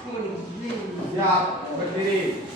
Siap, berdiri.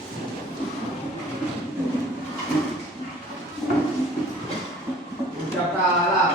Ucap salam.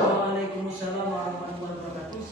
Waalaikumsalam warahmatullahi wabarakatuh.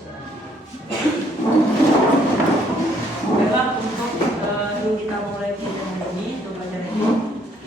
Baiklah, untuk kita mulai pelajaran ini, untuk pelajaran ini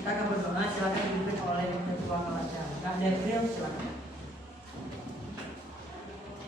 kita akan berdoa. Silakan dipimpin oleh ketua kelasnya. Kak Devril, silakan.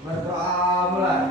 Berdoa mulai.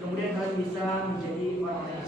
Kemudian kalian bisa menjadi orang yang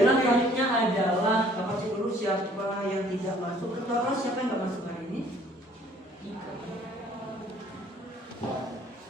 dan selanjutnya adalah Bapak Ibu Guru, siapa yang tidak masuk ketua kelas, siapa yang nggak masuk hari ini?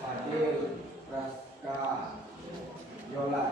Fadil, Raska, Yola.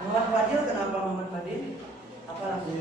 Muhammad Fadil, kenapa Muhammad Fadil? Apa lagi?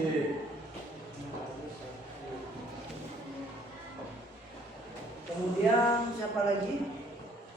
Kemudian siapa lagi?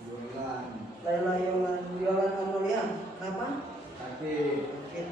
Yolan. Laila Yolan Amalia. Kenapa? Sakit. Oke.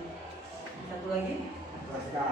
Satu lagi? Raska.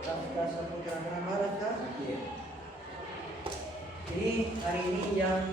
Raska Saputra. Kenapa Raska? Sakit. Jadi hari ini yang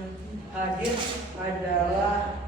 hadir adalah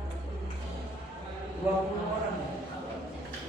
20 orang.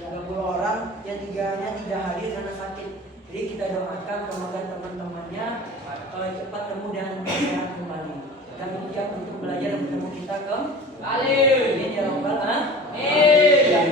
20 orang yang tiganya tidak hadir karena sakit. Jadi kita doakan semoga teman-temannya cepat sembuh dan sehat kembali. Dan siap untuk belajar dan bertemu kita kembali. Amin ya rabbal alamin.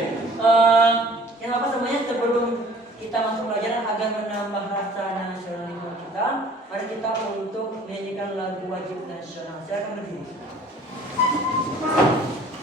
Yang apa semuanya, sebelum kita masuk pelajaran agar menambah rasa nasionalisme kita, mari kita untuk menyanyikan lagu wajib nasional. Silakan berdiri.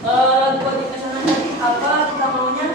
Lagu wajib nasional tadi apa kita maunya?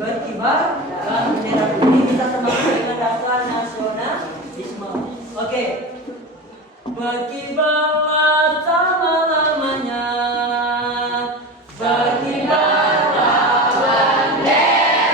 Berkibar dan bendera ini kita semangat dengan rasa nasionalisme. Oke. Berkibarlah selama-lamanya. Berkibarlah benderaku,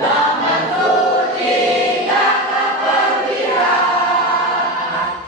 damai suci gagah perwira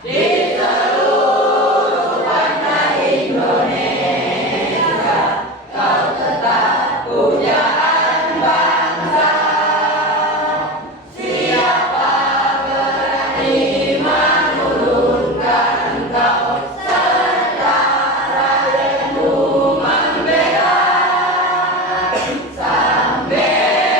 di seluruh warna Indonesia. Kau tetap pujaan bangsa. Siapa berani menurunkan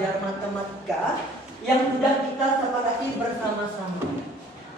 belajar matematika yang sudah kita sepakati bersama-sama.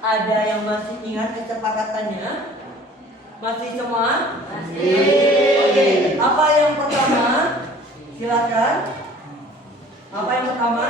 Ada yang masih ingat kesepakatannya? Masih semua? Masih. Oke, apa yang pertama? Silakan. Apa yang pertama?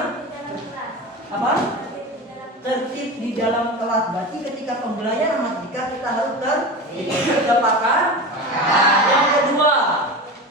Apa? Tertib di dalam kelas. Berarti ketika pembelajaran matematika kita harus sepakat. Yang kedua,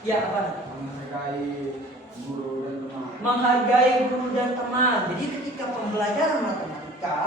ya apa? Menghargai guru dan teman. Menghargai guru dan teman. Jadi ketika pembelajaran matematika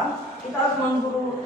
kita harus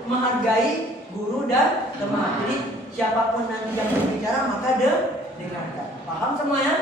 menghargai guru dan teman. Jadi siapapun nanti yang berbicara maka dengarkan. Paham semuanya?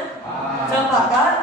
Sepakat?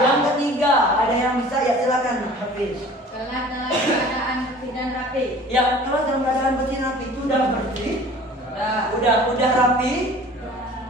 Yang ketiga, ada yang bisa ya silakan Hafiz. Kelas dalam keadaan bersih dan rapi. Ya, kalau dalam keadaan bersih rapi itu udah bersih. Udah rapi.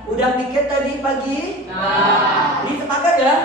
Udah pikir tadi pagi. Ini sepakat ya?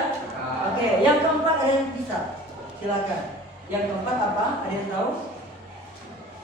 Oke, yang keempat ada yang bisa. Silakan. Yang keempat apa? Ada yang tahu?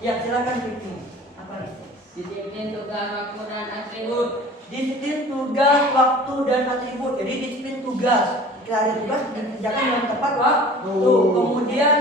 Ya, silakan Vicky. Apa nih? Disiplin tugas waktu dan atribut. Disiplin tugas, waktu dan atribut. Jadi disiplin tugas. Kita ada tugas dikerjakan dalam tepat waktu. Kemudian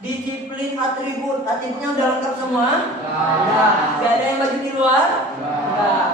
disiplin atribut. Atributnya udah lengkap semua? Ya. Gak ada yang baju di luar? Enggak.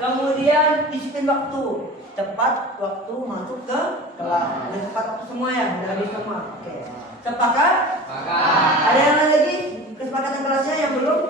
Kemudian disiplin waktu. Tepat waktu masuk ke kelas. Udah tepat waktu semua ya? Udah habis semua. Oke. Sepakat? Ada yang lain lagi? Kesepakatan kelasnya yang belum?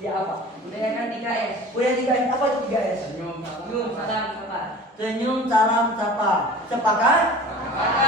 Ya apa? Budayakan 3S. Udah 3S. Apa itu 3S? Senyum, salam, sapa. Senyum, salam, sapa. Sepakat?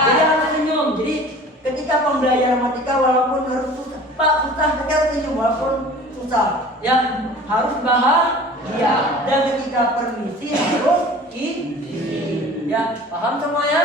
Jadi harus senyum. Jadi ketika pembelajaran matematika walaupun harus susah, Pak susah tapi harus senyum walaupun susah. Ya harus bahagia. Dan ketika permisi harus izin. Ya paham semuanya?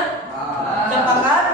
Sepakat?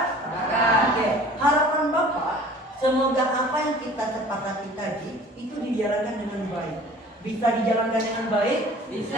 Oke. Harapan Bapak semoga apa yang kita sepakati tadi itu dijalankan dengan baik. Bisa dijalankan dengan baik? Bisa.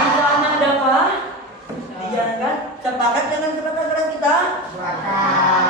Bisa anak dapat? Dijalankan? Sepakat dengan kesepakatan kelas kita?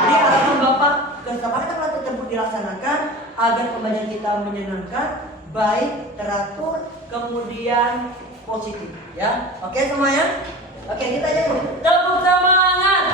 Jadi harapan Bapak kesepakatan kelas tersebut dilaksanakan agar pembelajaran kita menyenangkan, baik, teratur, kemudian positif. Ya, oke semuanya? Oke kita aja dulu. Tepuk semangat.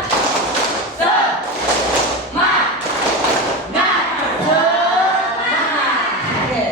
Oke.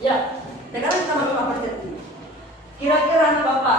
Ya, sekarang kita masuk ke persepsi. Kira-kira anak Bapak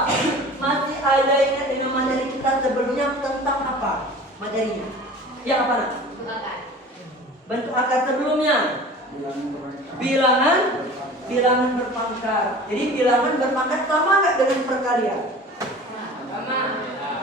masih ada ingat dengan materi kita sebelumnya tentang apa materinya? Ya apa nak? Bentuk akar sebelumnya. Bilangan berpangkat. Jadi bilangan berpangkat sama nggak dengan perkalian? Sama.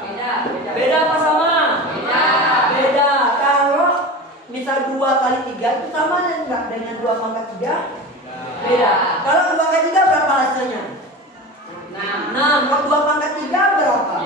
Beda. Beda apa sama? Beda. Kalau misal 2 kali 3 itu sama nggak dengan 2 pangkat 3? Beda. Kalau 2 pangkat 3 berapa hasilnya? 6. Kalau 2 pangkat 3 berapa?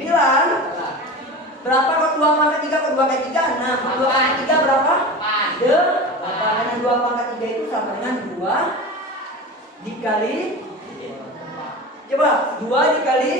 9. Berapa kalau 2 pangkat 3? Kalau 2 kali 3 6. Kalau 2 pangkat 3 berapa? 8. Karena 2 pangkat 3 itu sama dengan 2 dikali. Coba 2 dikali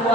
2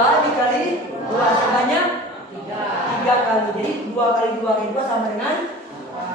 sebanyak 3 kali. Jadi 2 kali 2 kali 2 sama dengan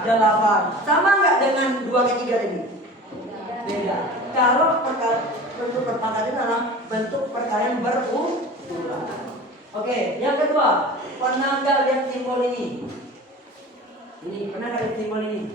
8. Sama nggak dengan 2 kali 3 tadi? Beda. Kalau bentuk perpangkatan adalah bentuk perkalian berulang. Oke, yang kedua, pernah nggak lihat simbol ini? Pernah nggak lihat simbol ini?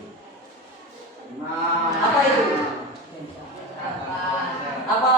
Apa itu? Apa?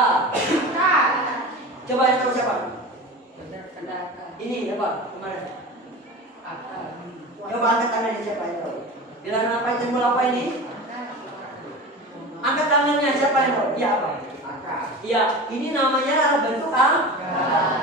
Coba yang tahu siapa? Ini apa? Kemana? Coba angkat tangannya siapa yang tahu? Bilangan apa itu? Simbol apa ini? Angkat tangannya siapa yang tahu? Iya apa? Iya, ini namanya adalah bentuk akar.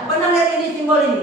Pernah lihat ini simbol ini?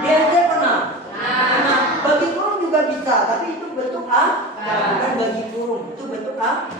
Di SD pernah? Pernah. Bagi kurung juga bisa, tapi itu bentuk akar, bukan bagi kurung. Itu bentuk akar.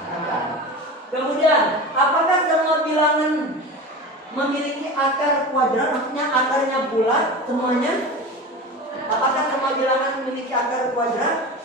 Kemudian, apakah semua bilangan memiliki akar kuadrat? Maksudnya akarnya bulat semuanya? Apakah semua bilangan memiliki akar kuadrat?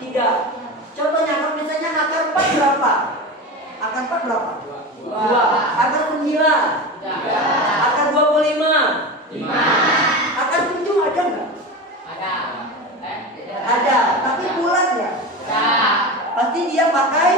Tidak. Contohnya, kalau misalnya akar 4 berapa? Akar 4 berapa? 2. Akar 9? Akar 25? 5. Akar 7 ada nggak? Ada, tapi bulat ya? Pasti dia pakai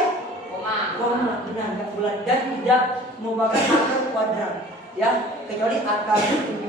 koma, benar, nggak bulat dan tidak merupakan akar kuadrat, ya, kecuali akar 9,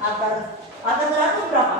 akar 100 berapa?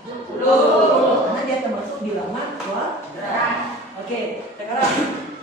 10. Karena dia termasuk bilangan kuadrat. Oke, sekarang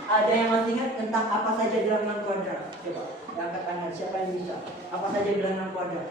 ada yang masih ingat tentang apa saja bilangan kuadrat? Coba, angkat tangan siapa yang bisa? Apa saja bilangan kuadrat?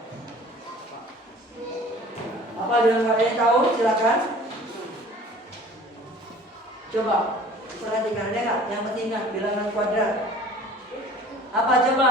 Apa bilangan kuadrat yang tahu? Silakan. Coba, perhatikan ada nggak yang masih ingat bilangan kuadrat? Apa coba?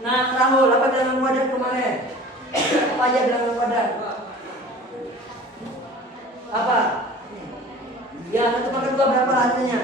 Nah, Rahul, apa bilangan kuadrat kemarin? Apa aja bilangan kuadrat? Apa? Ya, 1 pangkat 2 berapa hasilnya?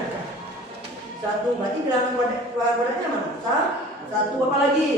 1, berarti bilangan kuadratnya mana? 1, apa lagi?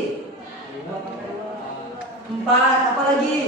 4, apa lagi?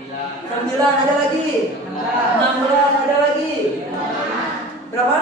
9, ada lagi? 16, ada lagi? Berapa?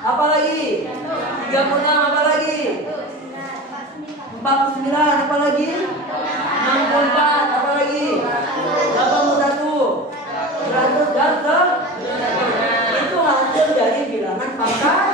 Apa lagi? 36, apa lagi? 49, apa lagi? 64, apa lagi? 81, 100 dan itu hasil dari bilangan pangkat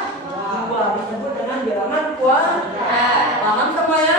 2 disebut dengan bilangan kuadrat. Paham semua ya?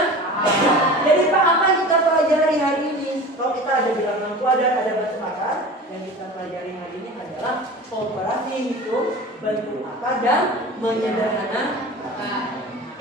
Jadi Pak, apa yang kita pelajari hari ini? Kalau kita ada bilangan kuadrat, ada bentuk akar, yang kita pelajari hari ini adalah operasi hitung, bentuk akar dan menyederhanakan.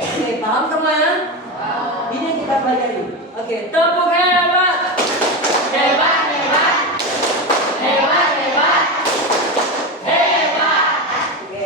Oke, paham semua ya? Ini yang kita pelajari. Oke, tepuk hebat. Hebat, hebat. Hebat, hebat. Hebat. Oke.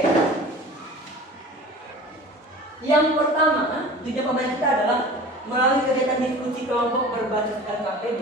Yang pertama, tujuan pemain kita adalah melalui kegiatan diskusi kelompok berbasis LKPD.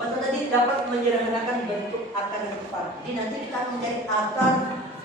Masa tadi dapat menyederhanakan bentuk akar yang tepat. Jadi nanti kita akan mencari akar,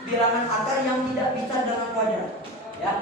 bilangan akar yang tidak bisa dengan kuadrat. Ya.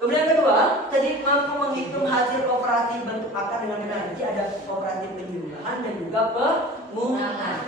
Kemudian kedua, tadi mampu menghitung hasil operasi bentuk akar dengan benar. Jadi ada operasi penjumlahan dan juga pengurangan.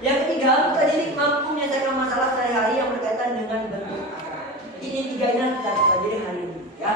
Yang ketiga, tadi mampu menyelesaikan masalah sehari-hari yang berkaitan dengan bentuk akar. Jadi ini 3 yang kita pelajari hari ini, ya.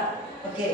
Oke.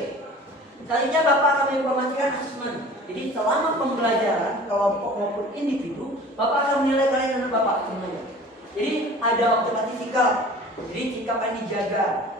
Selanjutnya Bapak akan menginformasikan asesmen. Jadi selama pembelajaran kelompok maupun individu, Bapak akan menilai kalian dan Bapak semuanya. Jadi ada observasi sikap. Jadi sikap yang dijaga.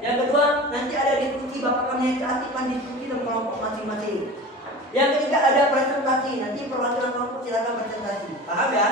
Yang kedua, nanti ada diskusi, Bapak akan menginisiasikan diskusi dalam kelompok masing-masing. Yang ketiga ada presentasi, nanti perwakilan kelompok silakan presentasi. Paham ya?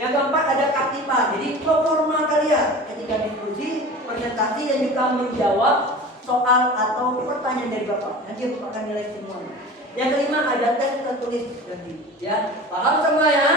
Yang keempat ada kaktipan, jadi performa kalian ketika diskusi, presentasi dan juga menjawab soal atau pertanyaan dari Bapak. Nanti Bapak akan nilai semuanya. Yang kelima ada tes tertulis nanti. Ya, paham semua ya?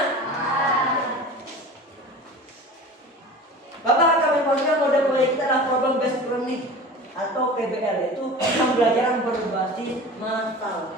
Bapak akan menginformasikan mode proyek kita adalah problem based learning atau PBL, yaitu pembelajaran berbasis masalah.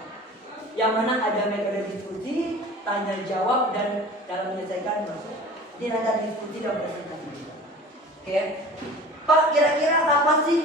Yang mana ada metode diskusi, tanya jawab dan dalam menyelesaikan masalah. Jadi ada diskusi dan presentasi. Oke. Pak, kira-kira apa sih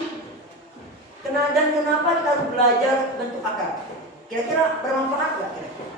dan kenapa kita harus belajar bentuk akar? Kira-kira bermanfaat nggak kira-kira?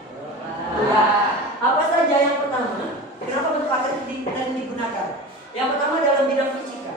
Ya. Apa saja yang pertama? Kenapa bentuk akar digunakan? Yang pertama dalam bidang fisika,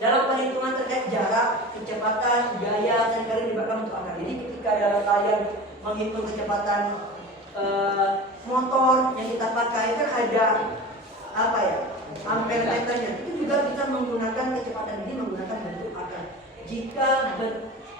dalam perhitungan terkait jarak, kecepatan, gaya, seringkali diberikan bentuk akar. Jadi ketika dalam kalian menghitung kecepatan motor yang kita pakai kan ada apa ya, ampere meternya. Itu juga bisa menggunakan kecepatan ini menggunakan bentuk akar. Jika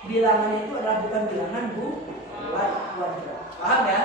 bilangan itu adalah bukan bilangan kuadrat. Paham ya?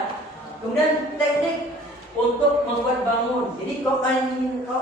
Kemudian teknik untuk membuat bangun. Jadi kalau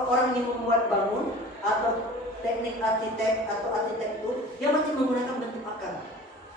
orang ingin membuat bangun atau teknik arsitek atau arsitektur, dia masih menggunakan bentuk akar.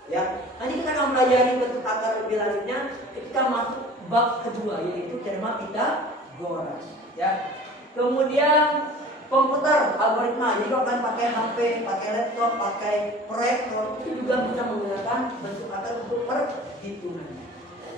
Ya, nanti kita akan pelajari bentuk akar lebih lanjutnya ketika masuk bab kedua, yaitu teorema Pythagoras. Ya. Kemudian komputer, algoritma. Jadi kalau kalian pakai HP, pakai laptop, pakai proyektor, itu juga bisa menggunakan bentuk akar untuk perhitungan.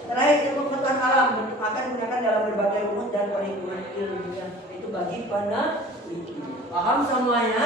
Terakhir, ilmu pengetahuan alam, bentuk akar digunakan dalam berbagai rumus dan perhitungan ilmiah. Itu bagi peneliti. Paham semuanya?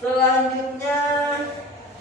Selanjutnya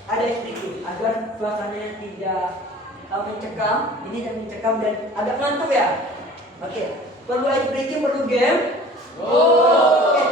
ada sedikit agar suasananya tidak mencekam. Ini tidak mencekam dan agak ngantuk ya. Oke. Perlu ice breaking, perlu game. Oke.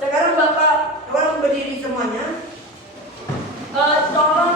Sekarang Bapak tolong berdiri semuanya. Tolong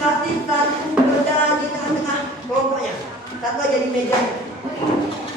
kasih satu kerja di tengah-tengah kelompoknya. Satu aja di mejanya.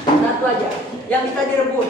Satu aja yang bisa direbut.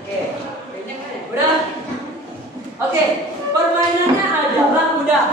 Oke. Udah? Oke. Permainannya adalah mudah.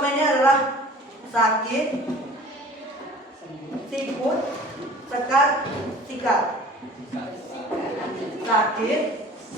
pemainnya adalah sakit, sikut, sekat, sikat. Sakit,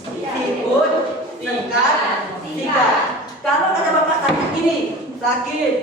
sikut, sekat, sikat. Kalau kata bapak sakit gini, sakit,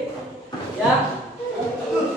ya.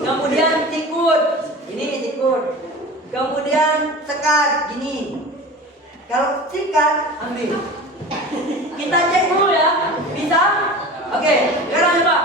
Kemudian sikut, ini sikut. Kemudian sekat, gini. Kalau sikat, ambil. Kita cek dulu ya, bisa? Oke, sekarang coba.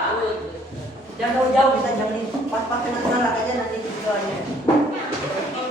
Jangan terlalu jauh, bisa jangan ini. Pas-pas kena salah aja nanti dijualnya.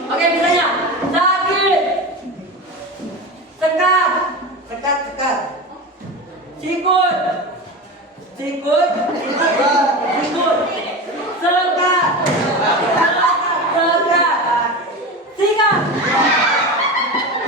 Oke, misalnya sakit, sekat, sekat, sekat. Sikut, sikut, sikut, sikut. Sekat, sekat, sikat.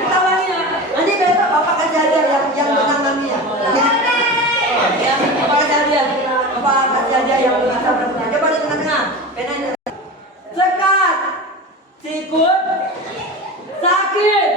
Kita ulangi ya. Nanti besok bapak kasih hadiah yang menang kami ya. Oke? Ya, bapak kasih hadiah. Bapak kasih hadiah yang bisa bertanya. Coba di tengah-tengah. Penanya. Sekat, sikut, sakit,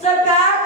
sekat,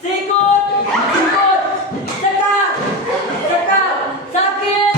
sikut, sikut, sekat, sekat, sakit,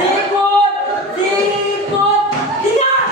sikut, sikut, sikat.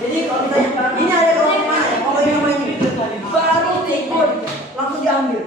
Jadi kalau misalnya ini ada kalau mana ya, kalau ini sama ini baru tikun langsung diambil.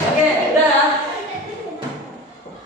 Oke, udah ya.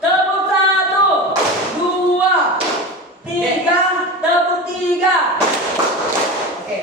Tepuk 1, 2, 3, tepuk 3. Oke,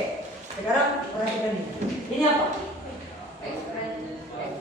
sekarang perhatikan ini. Ini apa?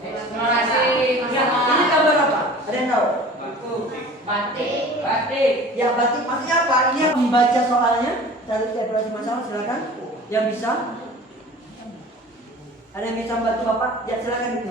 Eksplorasi Ini gambar apa? Ada yang tahu? batik. Batik. Ya batik maksudnya apa? Ini yang membaca soalnya. Cari evaluasi masalah silakan. Yang bisa? Ada yang bisa membantu bapak? Ya silakan itu.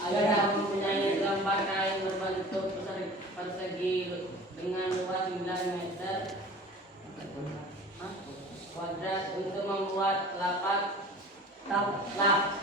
Ada yang mempunyai lembar kain berbentuk persegi dengan luas 9 meter kuadrat untuk membuat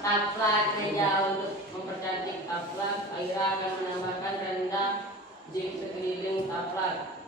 taplak meja untuk mempercantik taplak. Aira akan menambahkan rendah di sekeliling taplak.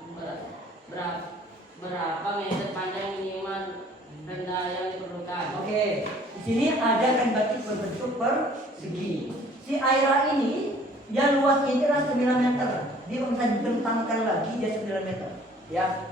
Berapa meter panjang minimal rendah yang diperlukan? Oke, di sini ada kain batik berbentuk persegi. Si Aira ini dia luasnya ini adalah 9 meter. Dia bisa dibentangkan lagi dia 9 meter. Ya,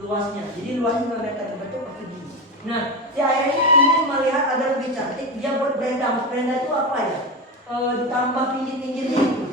luasnya. Jadi luasnya 9 meter berbentuk persegi. Nah, si Aira ini ingin melihat agar lebih cantik. Dia buat berenda. Berenda itu apa ya? Ditambah pinggir-pinggirnya itu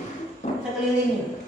sekelilingnya.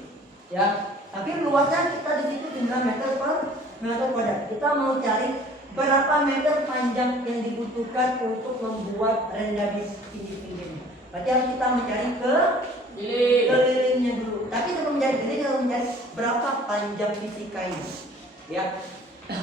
Ya, tapi luasnya kita di situ 9 meter per meter kuadrat. Kita mau cari berapa meter panjang yang dibutuhkan untuk membuat renda di pinggir-pinggirnya. Berarti harus kita mencari kelilingnya dulu. Tapi sebelum mencari kelilingnya harus mencari berapa panjang sisi kain. Ya.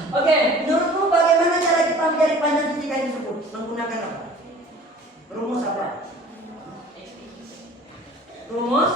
Oke, menurutmu bagaimana cara kita mencari panjang sisi kain tersebut? Menggunakan apa? Rumus apa? Rumus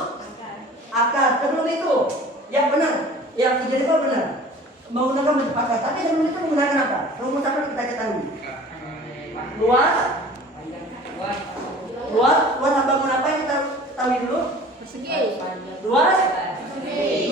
akar. Sebelum itu, ya benar. Yang tiga itu benar. Menggunakan bentuk akar. Tapi sebelum itu menggunakan apa? Rumus apa kita ketahui? Luas bangun apa yang kita ketahui dulu? Persegi. Luas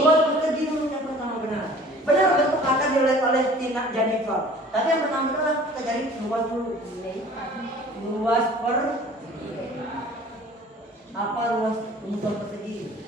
persegi dulu yang pertama benar. Benar bentuk akar dilihat oleh Tina Jennifer. Tapi yang pertama adalah kita cari luas dulu. Luas per apa ruas untuk persegi?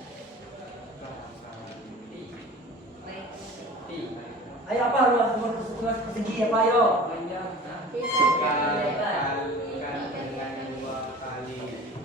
Ayo apa luas persegi apa ayo?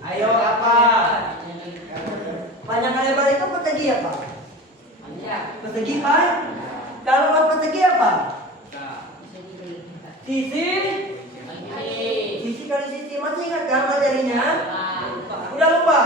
Ayo apa? Panjang kali lebar itu persegi apa? Persegi kan? Kalau luas persegi apa? Sisi kali sisi. Masih ingat kan materinya? Udah lupa?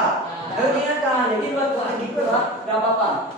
Ayo diingatkan. Jadi luas persegi itu lah gak apa-apa.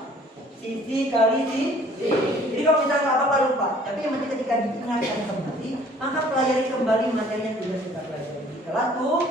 Sisi kali sisi. Jadi kalau misalnya nggak apa-apa lupa. Tapi yang penting ketika diingatkan kembali, maka pelajari kembali materinya juga kita pelajari di kelas tuh.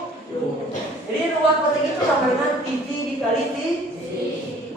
Jadi luas persegi itu sama dengan sisi dikali kali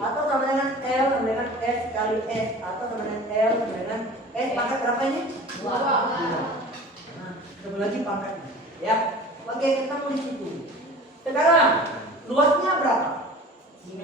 atau sama dengan L sama dengan S kali S atau sama dengan L sama dengan S pangkat berapa ini? 2. Nah, coba lagi pangkatnya. Ya, bagian kita mau di situ. Sekarang luasnya berapa? 9.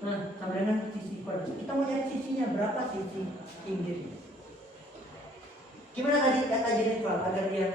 Nah, sama dengan sisi kuadrat. Kita mau cari sisinya berapa sisi pinggirnya? Gimana tadi kata Jennifer agar dia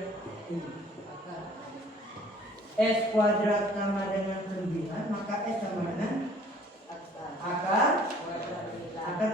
S kuadrat sama dengan 9, maka S sama dengan akar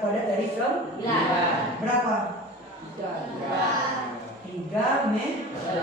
kuadrat dari 9. Berapa? 3 meter.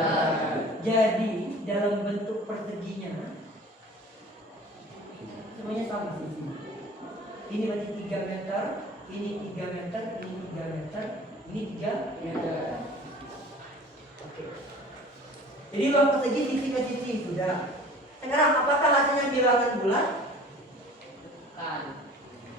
Jadi dalam bentuk perseginya semuanya sama di sini. Ini berarti 3 meter, ini 3 meter, ini 3 meter, ini 3 meter. Oke. Jadi ruang persegi sisi ke sisi sudah. Sekarang apakah hasilnya bilangan bulat?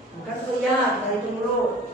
Bukan tuh ya, kita hitung dulu.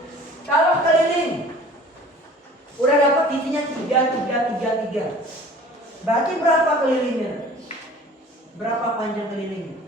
Kalau keliling udah dapat sisinya 3, 3, 3, 3. Berarti berapa kelilingnya? Berapa panjang kelilingnya?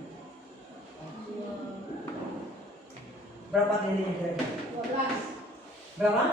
Berapa kelilingnya kira-kira? 12. Berapa?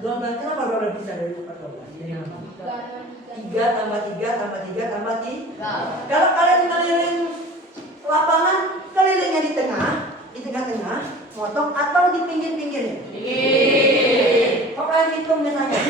12. Kenapa 12 bisa dari 14? Dari apa? 3 tambah 3 tambah 3 tambah 3. Kalau kalian keliling lapangan, kelilingnya di tengah-tengah, potong atau di pinggir-pinggirnya? Kalau kalian hitung misalnya,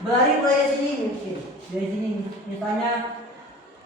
dari sini mungkin, dari sini misalnya,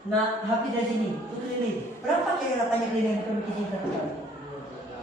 nah habis dari sini, itu keliling. Berapa kira panjang keliling yang kita bikin satu kali?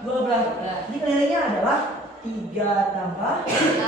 12. Ini kelilingnya adalah 3 tambah 3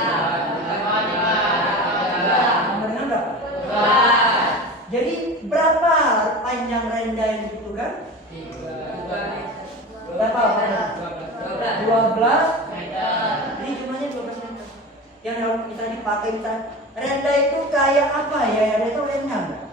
sama dengan berapa? Jadi berapa panjang renda yang dibutuhkan? 12 meter. Jadi jumlahnya 12 meter. Yang kalau kita dipakai misalnya renda itu kayak apa ya? Renda itu renda enggak?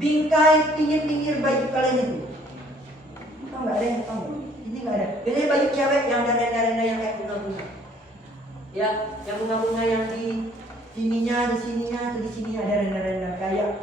Bingkai pinggir-pinggir baju kalian itu. Tahu nggak ada yang tahu? Ini nggak ada. Biasanya baju cewek yang ada renda-renda yang kayak bunga-bunga. Ya, yang bunga-bunga yang di sininya, di sini ada renda-renda kayak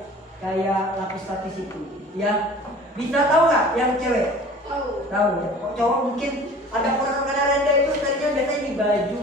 lapis-lapis itu. Ya, bisa tahu nggak yang cewek? Tahu ya. Kok cowok mungkin ada orang-orang renda itu tadinya biasanya di baju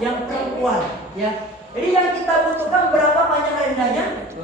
yang perempuan. Ya. Jadi yang kita butuhkan berapa panjang rendanya? 2.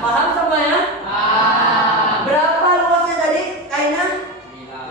Paham semuanya? Berapa luasnya tadi kainnya?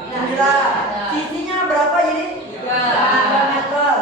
9. Sisinya berapa jadi? 3 meter.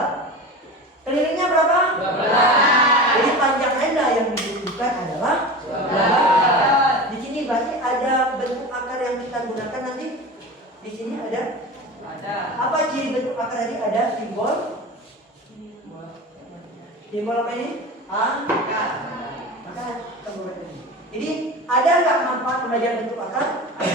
Kelilingnya berapa? 12. Jadi panjang renda yang dibutuhkan adalah 12. Di sini berarti ada bentuk akar yang kita gunakan nanti. Di sini ada. Apa ciri bentuk akar tadi? Ada simbol. Simbol apa ini? Akar. Maka kita buat ini. Jadi ada nggak manfaat belajar bentuk akar?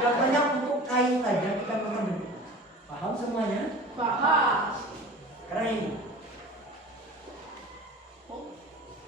Contohnya untuk kain saja kita pakai bentuk. Paham semuanya? Paham. Karena ini.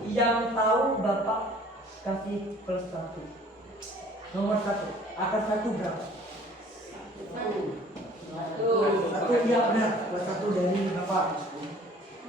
Yang tahu Bapak kasih plus 1. Nomor 1. Akar 1 berapa? 1 ya benar. Plus 1 dari Bapak.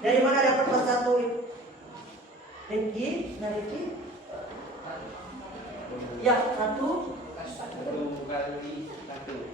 Dari mana dapat plus 1? Rifki? Nah Rifki? Ya 1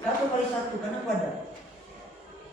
kali 1 karena kuadrat.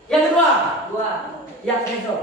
Yang kedua 2. Ya Rezo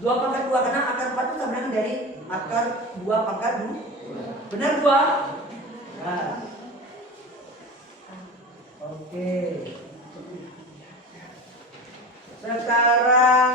2 pangkat 2 karena akar 4 itu sama dengan dari akar 2 pangkat 2. Benar 2? Nah. Oke. Sekarang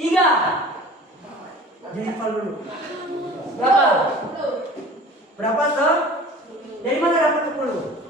3. Jadi hafal dulu. Berapa? Berapa so? Dari mana dapat 10?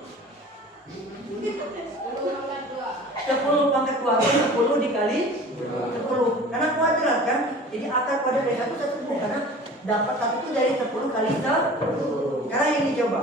10 pangkat 2 10 dikali 10 karena kuadrat kan, jadi akar kuadrat dari 1 10 karena dapat 1 itu dari 10 kali 10. Sekarang ini coba.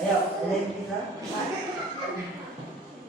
Ayo, ada yang bisa?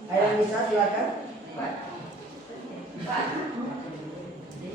Ayo yang bisa silakan.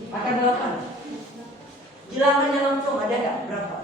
Akar 8. Bilangannya langsung ada nggak? Berapa?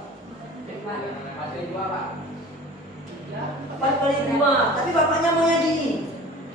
4 kali 5. Tapi bapaknya maunya gini.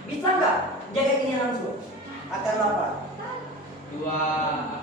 Bisa nggak jaga ini langsung? Akar 8. 2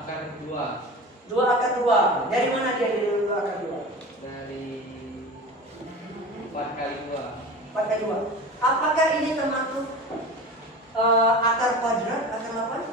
akar 2. 2. Dari mana dia dari akar 2? Dari 4 kali 2. 4 kali 2. Apakah ini termasuk akar kuadrat, akar 8?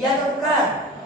Ya atau bukan?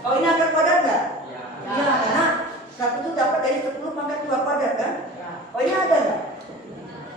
Oh ini akar kuadrat enggak? Ya. Ya, karena 1 itu dapat dari 10 pangkat 2 kuadrat kan? Oh ini ada enggak?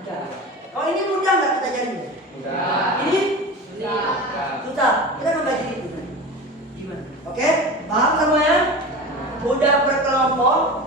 Ada. Oh ini mudah enggak kita cari? Udah. Ini Udah. susah. Kita nambah jadi gimana? Oke? Paham semuanya? Udah berkelompok?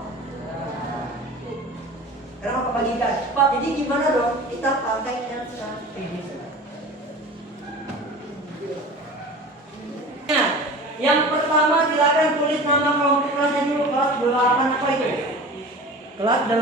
Kenapa bagikan? Pak, jadi gimana dong? Kita pakai yang ini. Nah, yang pertama silakan tulis nama kelompok kelasnya dulu. Kelas 8 apa itu? Kelas 8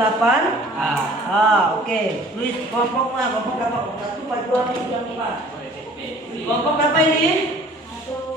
oke. Tulis kelompoknya. Kelompok berapa? 1, 2, 3, 4. Kelompok berapa ini?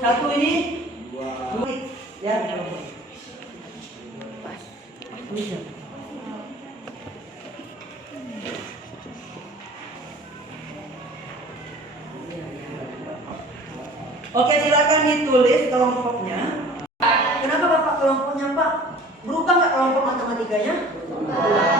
1 ini? 2. Ya, kelompok. Tulis ya. Oke, silakan ditulis kelompoknya. Kenapa Bapak kelompoknya, Pak? Berubah nggak kelompok matematikanya?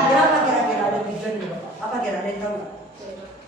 Kenapa kira-kira ada tujuannya, Bapak? Apa kira-kira ada yang tahu?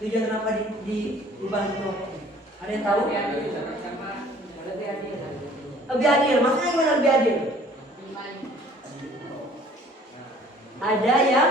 Tujuan kenapa diubah kelompoknya? Ada yang tahu? Lebih adil. Maksudnya gimana lebih adil? Ada yang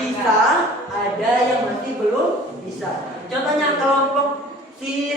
bisa, ada yang masih belum bisa. Contohnya kelompok si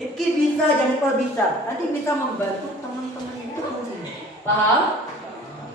Rifki bisa, Jennifer bisa. Nanti bisa membantu teman-teman itu fungsinya. Paham?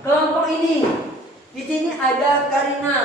Kelompok ini, di sini ada Karina,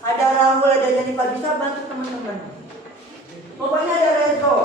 ada Rahul, ada Jennifer, bisa bantu teman-teman. Pokoknya ada Rezo,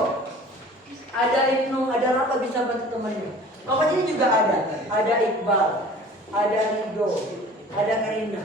ada Ibnu, ada Rafa, bisa bantu temannya. Pokoknya ini juga ada Iqbal, ada Rido, ada Karina,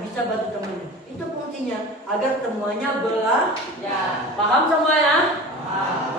bisa bantu temannya. Itu fungsinya agar semuanya belajar. Paham semuanya?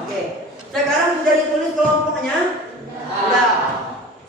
Oke. Sekarang sudah ditulis kelompoknya? Sudah.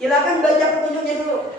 Silakan baca petunjuknya dulu.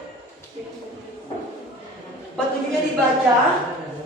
Petunjuknya dibaca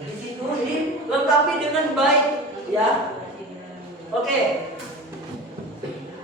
di situ, jadi lengkapi dengan baik, ya. Oke.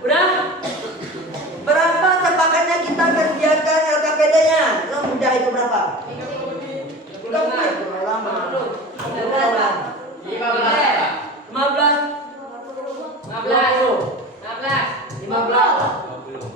Udah? Berapa sepakatnya kita kerjakan LKPD-nya? Mudah itu berapa? 15.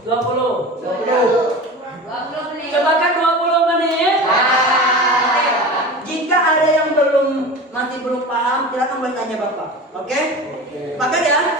20. Sepakat 20 menit. Oke. Jika ada yang masih belum paham, silakan boleh tanya Bapak. Oke? Sepakat ya?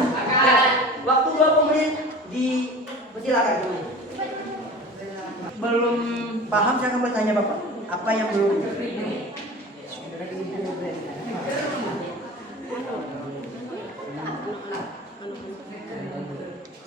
Waktu 20 menit silakan. Belum paham, silakan boleh tanya Bapak. Apa yang belum?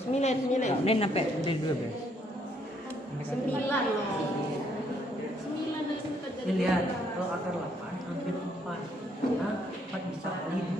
Sembilan. Ini sampai dari 12. 9 loh. Ini lihat, kalau akar 8 hampir 4. Nah, 4 bisa kali 2.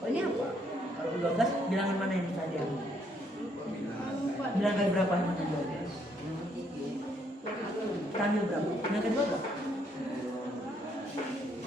Oh ini apa? Kalau 12 bilangan mana yang bisa diambil? Bilangan kali berapa yang mana 12? Kita ambil berapa? Bilangan kali berapa?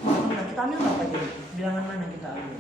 Nah, kita ambil berapa jadi? Bilangan mana kita ambil?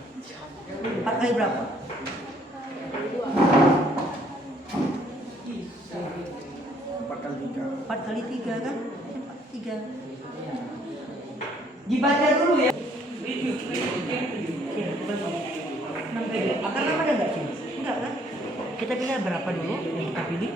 4 kali berapa? 4 kali 3 kan? 3. Dibaca dulu ya. Akar 8 ada enggak sih? Enggak kan? Kita pilih berapa dulu yang kita pilih?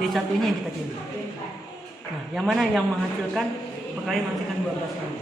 Jadi satunya yang kita pilih. Nah, yang mana yang menghasilkan perkali menghasilkan 12 kali?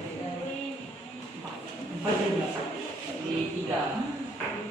4 kali berapa? 3.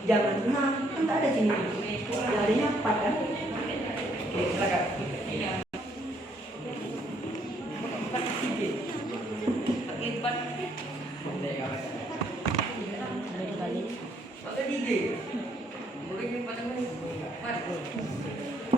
Jangan, nah, kan tak ada sini. Jarinya 4 kan? Oke, silakan.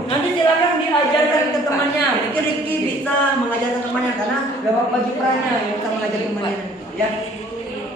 Nanti silakan diajarkan ke temannya. Mungkin Rifki bisa mengajarkan temannya karena dapat bagi perannya yang bisa mengajar temannya. Ya,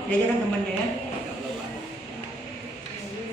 diajarkan temannya ya.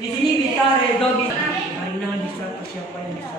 Di sini bisa Rezo bisa, Karina bisa, siapa yang bisa.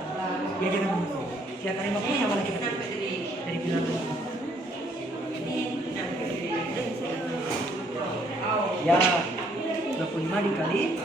Diajarkan temannya. Silakan 50 yang mana kita dari bilangan. Ya, 25 dikali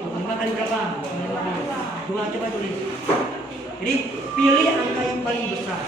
25 kali berapa? 25 kali. Coba tulis. Jadi pilih angka yang paling besar.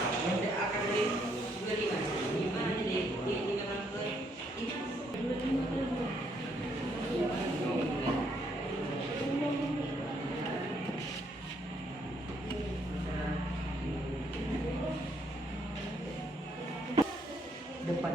Depan.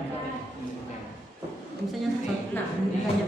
Misalnya misalnya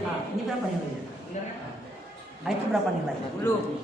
A, ini berapa nilainya? A itu berapa nilai? 10.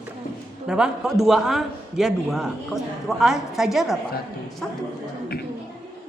Berapa? Kok 2A, dia 2. Kok A saja berapa? 1.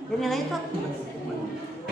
Jadi nilainya 1.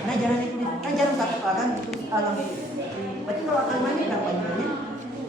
Nah jangan ditulis, kan jangan 1 A kan itu alam. Berarti kalau akar 5 ini berapa nilainya?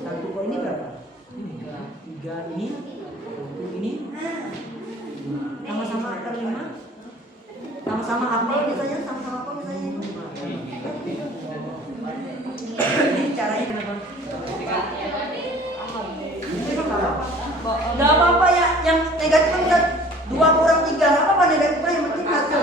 1. Kok ini berapa? 3 ini sama-sama akar 5. Sama-sama apa misalnya? Sama-sama apa misalnya itu? Ini caranya kenapa? Gak apa-apa ya, yang negatif kan bisa 2 kurang 3. Gak apa-apa negatifnya, yang penting hasil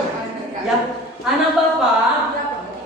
ya. Anak bapak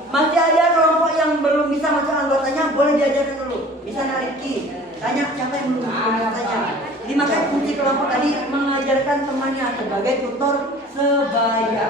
masih ada kelompok yang belum bisa masuk anggotanya, boleh diajarkan dulu. Bisa narik key, tanya siapa yang belum bisa tanya. Jadi makanya fungsi kelompok tadi mengajarkan temannya sebagai tutor sebaya.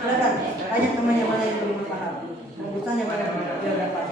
Silakan tanya temannya mana yang belum paham. Urusan yang mana biar dapat.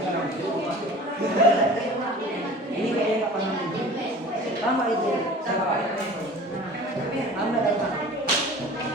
Ini kayaknya nggak paham. Paham nggak itu? Paham nggak dapat?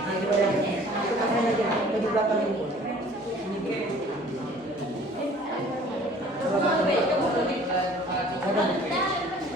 Nah coba lihat. Itu katanya aja bagi belakang ini.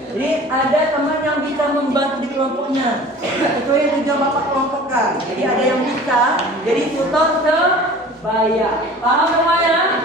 Jadi ada teman yang bisa membantu di kelompoknya. Sesuai yang juga bapak kelompokkan. Jadi ada yang bisa jadi tutor sebaya. Paham semuanya?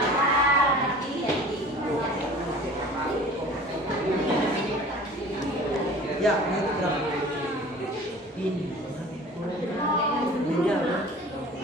Ya, ini berapa? Ini.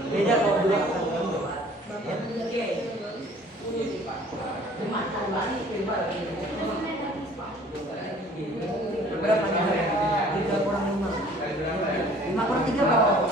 Beda kalau 2 akan berapa nih? 3 kurang 5. 5 kurang 3 berapa? 3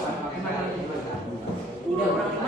kurang 5?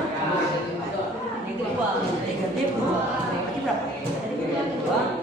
Negatif 2. Berarti berapa? 2.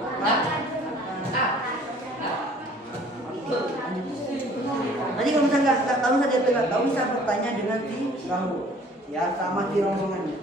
Nanti kalau misalnya nggak tahu, nggak tahu bisa bertanya dengan si Rambu, ya sama si rombongannya.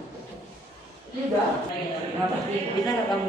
Sudah. Bisa nggak kamu?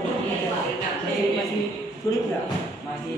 Masih sulit nggak? Masih.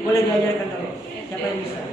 Boleh diajarkan dulu. Siapa yang bisa?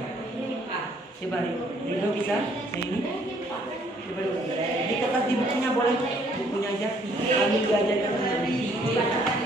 Coba Ringo bisa? Yang ini? Coba dulu. Di kertas di bukunya boleh, bukunya aja. Kami diajarkan sendiri.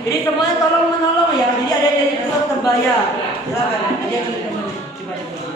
Jadi semuanya tolong menolong ya. Jadi ada yang jadi tutor sebaya. Silakan. Ada yang jadi teman. Coba dulu.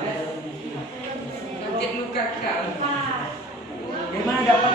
Di mana dapat?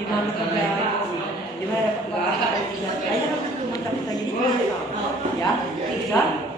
Di mana dapat? Di mana dapat? Ayo kita jadi ya. Bisa.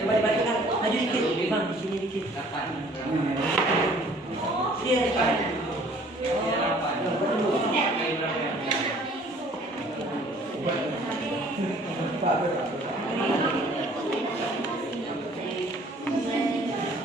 Coba dibacakan, maju dikit, Bang, di sini dikit. Dia depan.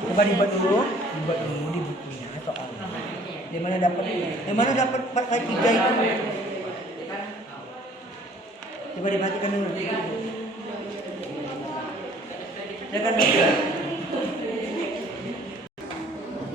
Coba dibuat dulu di bukunya soalnya. Di mana dapat 4 kali 3 itu? Coba diperhatikan dulu.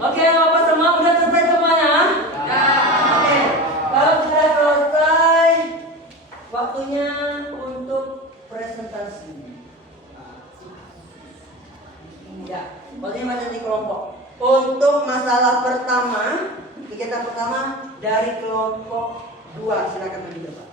Oke, Bapak semua udah selesai semuanya? Oke. Kalau sudah selesai, waktunya untuk presentasi. Ya, waktunya masih di kelompok. Untuk masalah pertama, kegiatan pertama dari kelompok 2, silakan maju Bapak.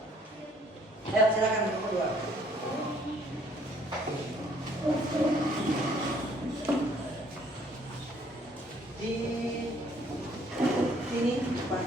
Ayo silakan kelompok 2. Di sini Pak.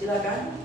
Silakan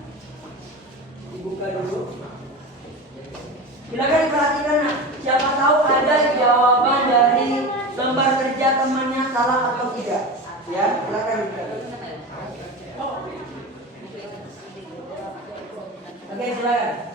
dibuka dulu. Silakan perhatikan, siapa tahu ada jawaban dari lembar kerja temannya salah atau tidak. Ya, silakan buka. Oke, silakan.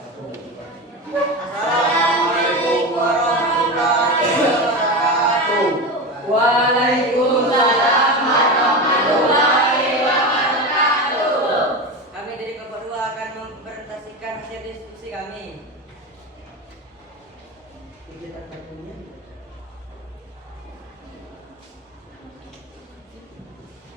Assalamualaikum warahmatullahi wabarakatuh. Waalaikumsalam warahmatullahi wabarakatuh. Kami dari kelompok 2 akan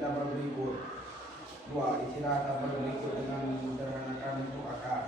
tabel berikut. 2. Isilah tabel berikut dengan menyederhanakan bentuk akar.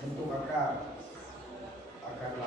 Bentuk akar: akar 8,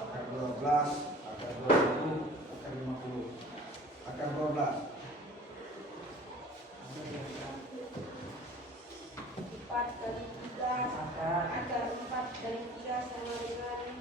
akar 12, akar 20, akar 50. Akar 12. 4 kali 3 akar 4 kali 3 sama dengan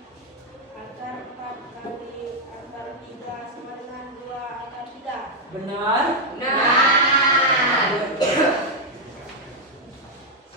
akar 4 kali akar 3 sama dengan 2 akar 3. Benar? Nah.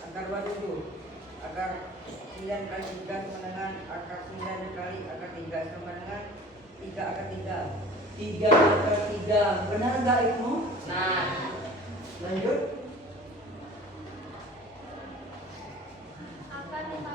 Akar 27. Akar 9 kali 3 sama dengan akar 9 kali akar 3 sama dengan 3 akar 3. 3 akar 3. Benar enggak Ibnu? Nah. Lanjut. Akar 50.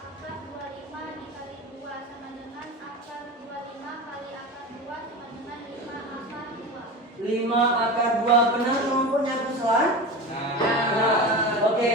Akar 25 dikali 2 sama dengan akar 25 kali akar 2 sama dengan 5 akar 2. 5 akar 2. Benar kelompoknya Puslan? Nah. Oke.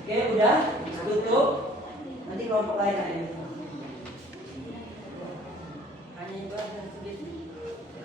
Oke, udah tutup. Nanti kelompok lain aja. Hanya itu aja sedikit.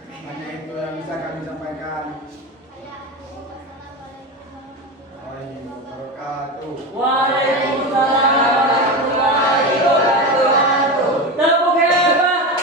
Hanya itu yang bisa kami sampaikan. Waalaikumsalam warahmatullahi wabarakatuh. Waalaikumsalam warahmatullahi wabarakatuh. Tepuk hebat.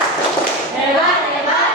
Hebat, hebat.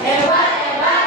Hebat, hebat.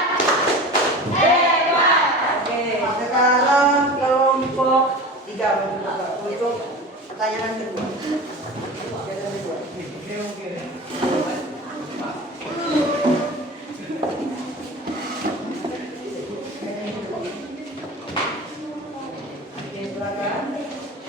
Hebat. Oke, sekarang kelompok 3 untuk pertanyaan kedua. Oke, silakan.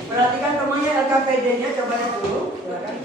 Perhatikan temannya LKPD-nya, coba lihat dulu. Silakan.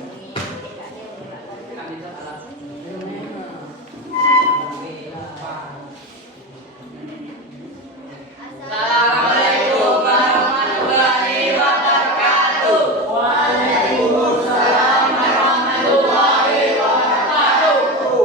Assalamualaikum warahmatullahi wabarakatuh. Waalaikumsalam warahmatullahi wabarakatuh.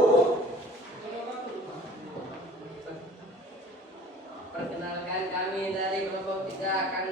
Perkenalkan, kami dari kelompok 3 akan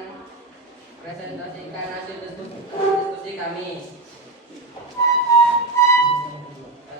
presentasikan hasil diskusi kami. 1.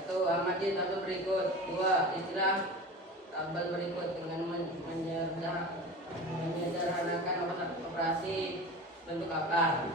Amati tabel berikut. 2. Istilah tabel berikut dengan menyederhanakan operasi bentuk akar.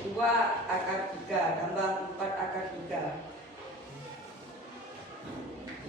2 akar 3 tambah 4 akar 3.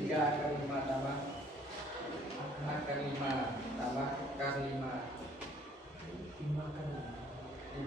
3 akar 5 tambah akar 5 tambah akar 5. 5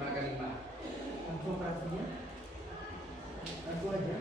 akar 5. Langsung operasinya. Langsung aja.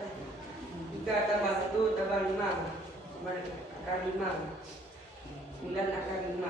3 tambah 1 tambah 5 sama dengan akar 5. 9 akar 5.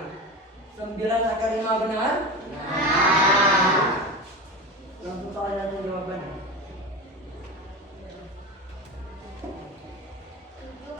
9 akar 5 benar? Nah. Langsung soalnya jawabannya. 7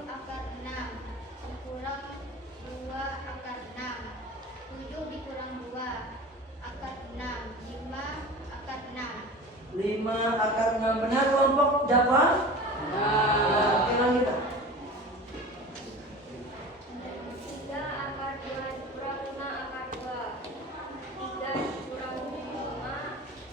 akar 6 dikurang 2 akar 6. 7 dikurang 2 akar 6. 5 akar 6. 5 akar 6 benar kelompok Jawa? Nah, oke lanjut. 3 akar 2 dikurang 5 akar 2. 3 dikurang 5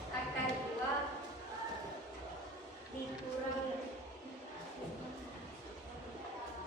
akar 2 dikurang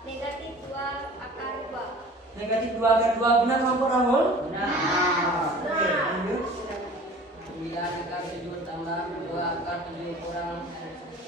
negatif 2 akar 2. Negatif 2 akar 2 benar kelompok Rahul? Nah. Oke, lanjut. 9 akar 7 tambah 2 akar 7 kurang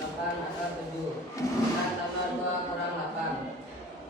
8 akar 7. 9 tambah 2 kurang 8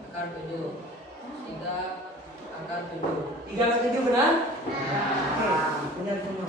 akar 7. 3 akar 7. 3 akar 7 benar? Oke, benar semua.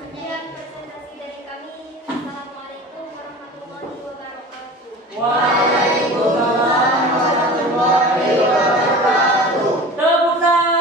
Sekian presentasi dari kami. Assalamualaikum warahmatullahi wabarakatuh. Waalaikumsalam warahmatullahi wabarakatuh. Tepuk tangan.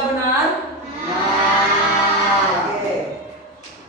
sudah benar? Oke.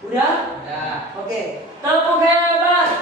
Udah? Udah. Oke. Tepuk hebat.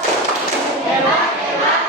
Hebat, hebat.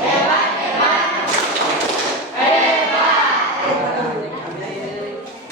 Hebat, hebat.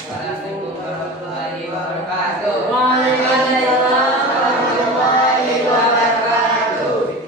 Assalamualaikum warahmatullahi wabarakatuh. Waalaikumsalam warahmatullahi wabarakatuh.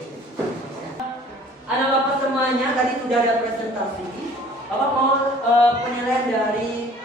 Anak Bapak semuanya tadi sudah ada presentasi. Bapak mau penilaian dari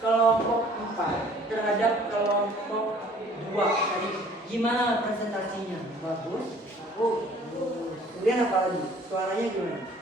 kelompok 4 terhadap kelompok 2 tadi. Gimana presentasinya? Bagus. Oh, kemudian apa lagi? Suaranya gimana?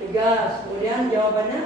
Tegas. Kemudian jawabannya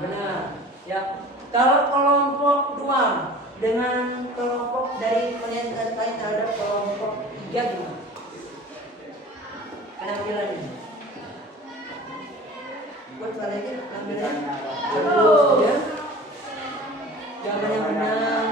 benar. Ya. Kalau kelompok 2 dengan kelompok dari penelitian lain terhadap kelompok 3 gimana? Penampilannya. Buat lagi penampilannya. Bagus ya. Jawaban yang benar.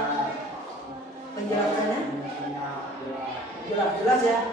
Penjelasannya jelas ya.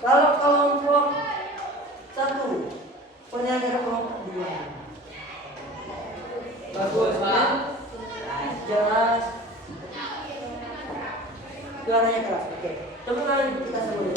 Kalau kelompok 1 penilaian kelompok 2 bagus Pak, jelas, suaranya keras. Oke, tepuk tangan kita semua.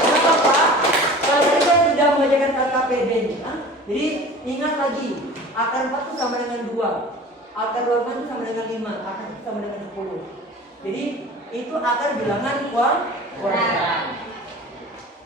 Kenapa Pak? Kalau tadi saya sudah mengajarkan KKPD nih, jadi ingat lagi akar 4 itu sama dengan 2, akar 2 itu sama dengan 5, akar 1 sama dengan 10. Jadi itu akar bilangan kuadrat.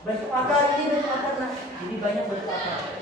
Bentuk akar ini bentuk akar, nah, jadi banyak bentuk akar.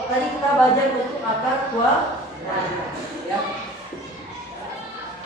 Oh, tadi kita belajar bentuk akar kuadrat, ya.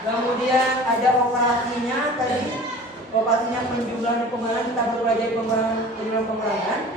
Kemudian ada operasinya tadi, operasinya penjumlahan dan pengurangan, kita baru belajar penjumlahan pengurangan.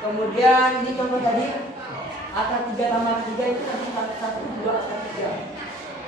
Kemudian ini contoh tadi akar 3 tambah 3 itu tadi 1, 2, akar 3.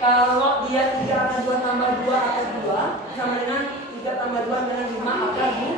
Kalau dia 3 akar 2 tambah 2 akar 2 sama dengan 3 tambah 2 dengan 5 akar 2.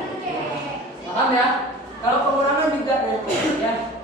Paham ya? Kalau pengurangan juga ya.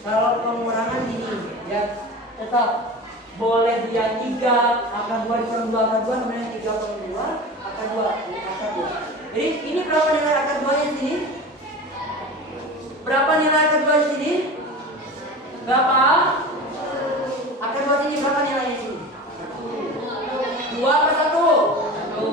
Kalau pengurangan gini ya, tetap boleh dia 3 akar 2 dikurang 2 akar 2 sama dengan 3 akar 2 akar 2 akar 2. Jadi ini berapa nilai akar 2 nya di sini? Berapa nilai akar 2 di sini? Berapa? Akar 2 sini berapa nilainya sini? 2 apa 1? 1.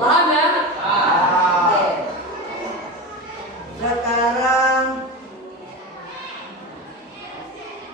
Paham ya? Oke. Sekarang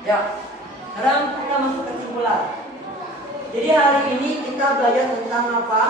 ya, sekarang kita masuk kesimpulan. Jadi hari ini kita belajar tentang apa?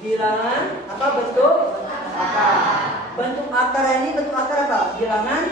Bilangan, apa bentuk akar. Bentuk akar ini bentuk akar apa? Bilangan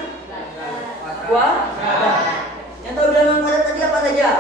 kuadrat. Yang tahu bilangan kuadrat tadi apa saja?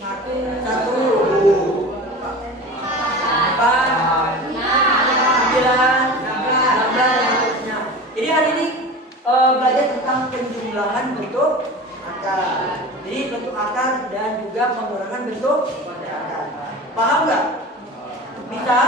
1, 4, 9, 16. Jadi hari ini belajar tentang penjumlahan bentuk akar. Jadi bentuk akar dan juga pengurangan bentuk akar. Paham nggak? Bisa?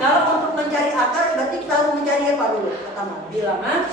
Kalau untuk mencari akar berarti kita harus mencari apa dulu? Pertama, bilangan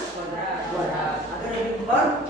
kuadrat. Agar lebih mudah.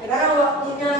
Sekarang waktunya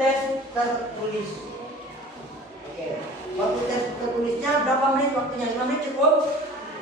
tes tertulis. Oke. Waktu tes tertulisnya berapa menit waktunya? 5 menit cukup?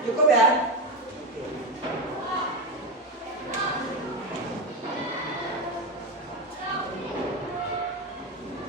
Cukup ya?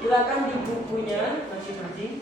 Silakan di bukunya masing-masing.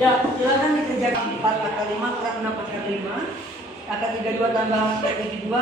Ya, silakan dikerjakan 4 akar 5 kurang 6 akar 5. Akar 32 tambah akar 72,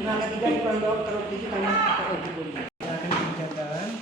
5 akar 3 dikurang 2 akar 7 tambah akar 75. Silakan dikerjakan.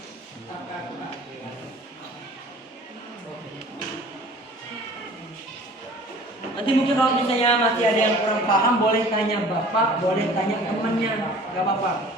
Nanti mungkin kalau misalnya masih ada yang kurang paham, boleh tanya bapak, boleh tanya temannya, nggak apa-apa,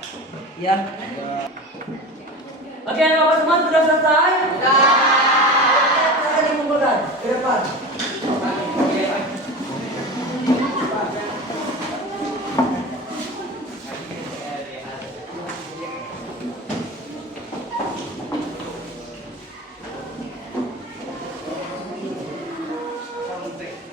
ya. Oke, bapak semua sudah selesai? Sudah. Silakan dikumpulkan ke depan.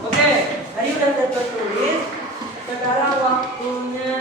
Oke, tadi udah tertulis. Sekarang waktunya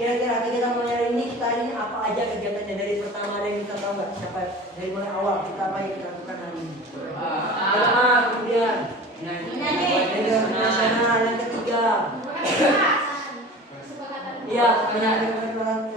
Kira-kira kegiatan mulai hari ini kita ini apa aja kegiatannya dari pertama ada yang kita tahu nggak siapa dari mulai awal kita apa yang kita lakukan hari ini? Pertama kemudian dari nasional yang ketiga, iya yang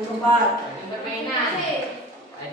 keempat,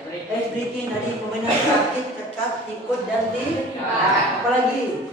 ice breaking tadi permainan sakit, cekat, tikut dan apa lagi?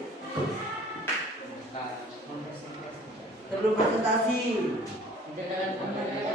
Sebelum presentasi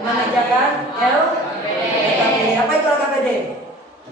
mengerjakan LKPD. Apa itu LKPD?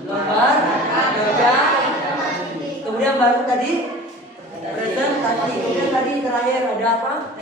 Lembar kerja. Kemudian baru tadi presentasi. Kemudian tadi terakhir ada apa?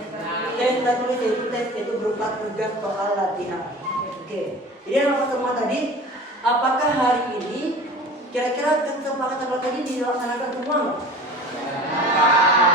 Tes tulis itu berupa tugas soal latihan. Oke. Jadi apa semua tadi? Apakah hari ini kira-kira kesepakatan tadi dilaksanakan semua nggak?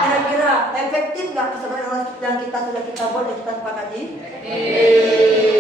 Kira-kira efektif nggak kesepakatan yang kita buat dan kita sepakati?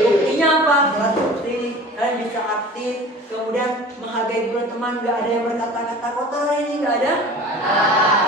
Buktinya apa? Bukti kalian bisa aktif, kemudian menghargai guru teman, nggak ada yang berkata-kata kotor hari ini, nggak ada?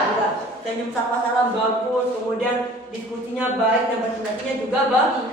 Ada. Senyum sapa salam bagus, kemudian diskusinya baik dan presentasinya juga bagus.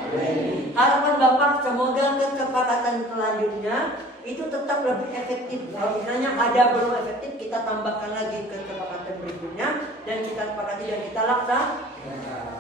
Harapan Bapak semoga kesepakatan selanjutnya itu tetap lebih efektif. Kalau misalnya ada belum efektif, kita tambahkan lagi kesepakatan berikutnya dan kita sepakati dan kita laksanakan.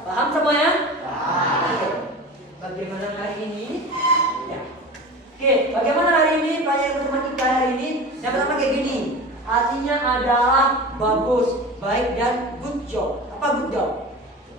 Paham semuanya? Paham. Bagaimana hari ini? Ya. Oke, bagaimana hari ini? Banyak teman kita hari ini. Yang pertama kayak gini. Artinya adalah bagus, baik dan good job. Apa good job?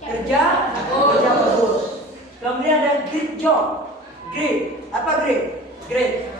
Kerja bagus. Kemudian ada great job. Great. Apa great? Great.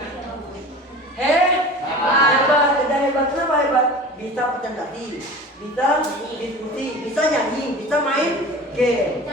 Hebat. Tidak hebat. Kenapa hebat? Bisa presentasi, bisa diskusi, bisa nyanyi, bisa main game.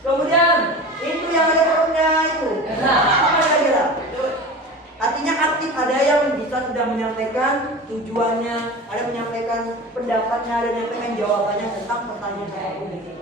Kemudian itu yang ada perutnya itu. Apa kira-kira? Artinya aktif, ada yang bisa sudah menyampaikan tujuannya, ada menyampaikan pendapatnya, ada menyampaikan jawabannya tentang pertanyaan publik.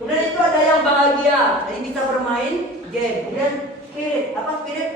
Kemudian itu ada yang bahagia, jadi bisa bermain game. Kemudian spirit, apa spirit?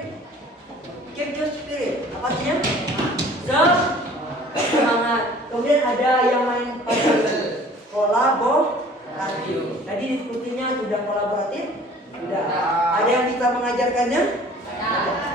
Keep your spirit, apa artinya? Semangat. Kemudian ada yang main kolaborasi. Tadi diskusinya sudah kolaboratif? Sudah. Ada yang bisa mengajarkannya?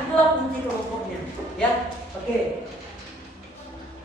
Itulah kunci kelompoknya. Ya, oke.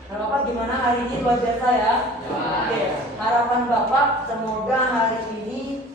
Nah, Bapak gimana hari ini luar biasa ya? Oke. Harapan Bapak semoga hari ini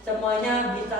semuanya bisa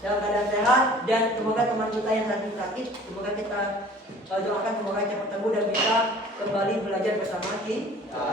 dalam keadaan sehat dan semoga teman kita yang sakit semoga kita doakan semoga cepat sembuh dan bisa kembali belajar bersama kita.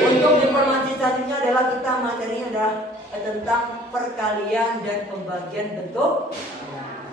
Untuk informasi selanjutnya adalah kita materinya adalah tentang perkalian dan pembagian bentuk.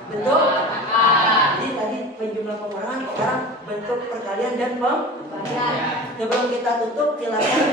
Jadi tadi penjumlahan pengurangan, sekarang bentuk perkalian dan pembagian. Sebelum kita tutup silakan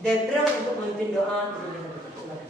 Detril untuk memimpin doa sebelum kita tutup.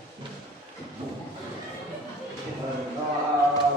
Kita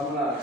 mulai.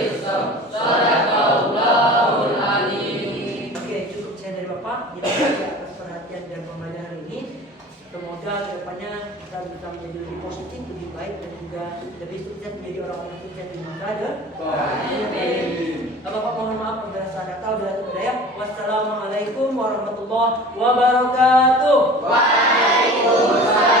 Bapak mohon maaf apabila salah kata, wabillahi taufiq. Wassalamualaikum warahmatullahi wabarakatuh. Waalaikumsalam.